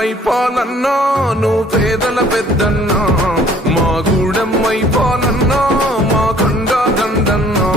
అయిపోవాలన్నా నువ్వు పేదల పెద్దన్నా, మా గూడెం అయిపోవాలన్నా మా కొండ దండన్నా.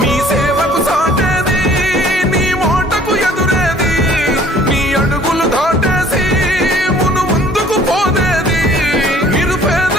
మీ సేవకు సాటేది నీ మాటకు ఎదురేది, నీ అడుగులు దాటేసి మును ముందుకు పోదేది. నిరుపేద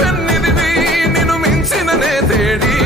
పెన్నిదివి నిన్ను మించిన నేతేడి,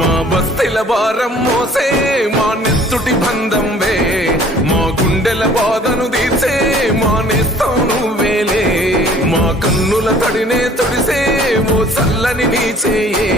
మా బస్తీల భారం మోసే మా నెత్తుటి బంధంవే, మా గుండెల బాధను తీర్చే మా నేస్తం నువ్వేలే. మా కన్నుల తడినే తొడిసే ఓ చల్లని నీ చేయే,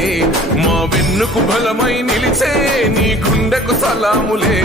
మా వెన్నుకు బలమై నిలిచే నీ గుండెకు సలాములే.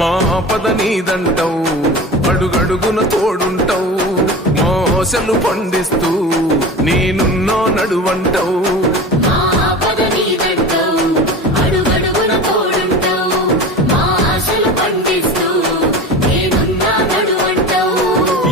మా పద నీదంటావు, అడుగడుగున తోడుంటావు, మోసలు పండిస్తూ నేనున్నో నడువంటావు.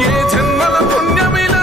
ఏ జన్మల పుణ్యమిలా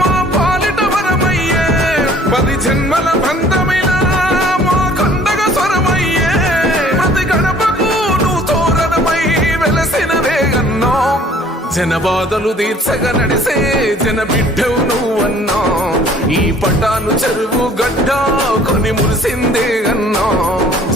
మా పాలిట వరమయ్యే, 10 జన్మల బంధమిలా మా కండగ స్వరమయ్యే. ప్రతి గడపకు నువ్వు తోరణమై వెలసినవే అన్నా, జన బాధలు తీర్చగా నడిసే జన బిడ్డవు నువ్వన్నా. ఈ పటాను చెరువు గడ్డ కొని మురిసిందే అన్నా,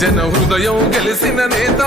జన హృదయం గెలిసిన నేత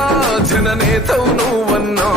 జన నేతవు నువ్వన్నా.